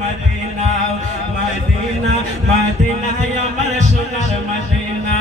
Medina Medina Medina আমার সোনার Medina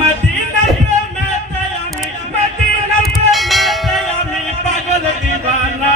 মদিনার প্রেমেতে আমি মদিনার প্রেমেতে আমি পাগল দিওয়ানা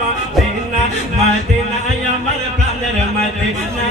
মদিনা মদিনা আমার প্রাণের মদিনা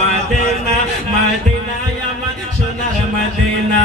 মদিনা মদিনা আমার সোনার মদিনা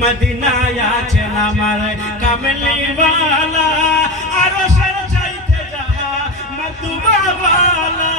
মদিনায় আছেন আমার কামলিওয়ালা আরশের চাইতে যাহা মতবাওয়ালা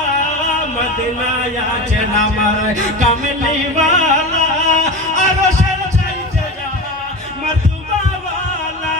মদিনায় আছেন আমার কামলিওয়ালা আরশের চাইতে যাহা মতবাওয়ালা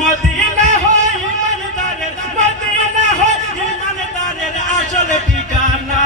মদিনা হয় ইমানদারের মদিনা হয় ইমানদারের আসল ঠিকানা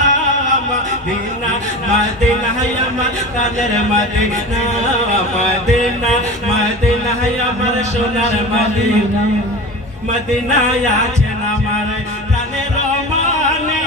মদিনা মদিনা আমার কাদের মদিনা মদিনা মদিনা আমার সোনার মদিনা মদিনায় আছেন আমার প্রাণের মানে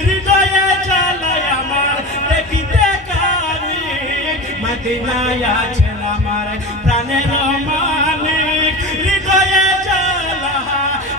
হৃদয়ে জ্বালায় আমার দেখিতে কানি মদিনায় আছেন আমার প্রাণের মানে হৃদয়ে জ্বালা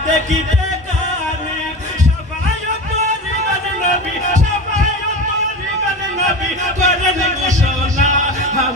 দেখিতে কানি সবাই করিবেন নবী সবাই করিবেন নবী করেন ঘোষণা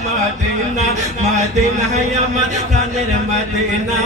মদিনা মদিনা আমার প্রাণের মদিনা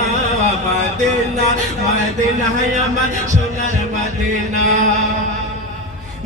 মদিনা মদিনা আমার সোনার মদিনা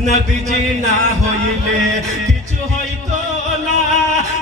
নবীজি না হইলে কিছু হইতো না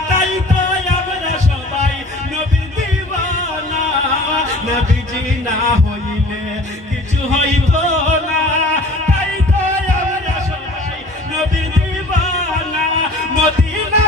তাই তো আমরা সবাই নবীর দিওয়ানা নবীজি না হইলে কিছু হইতো না তাই তো আমরা সবাই নবীর দিওয়ানা মদিনা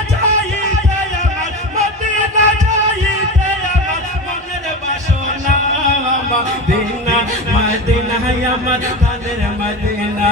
মদিনা মদিনা আমার প্রাণের মদিনা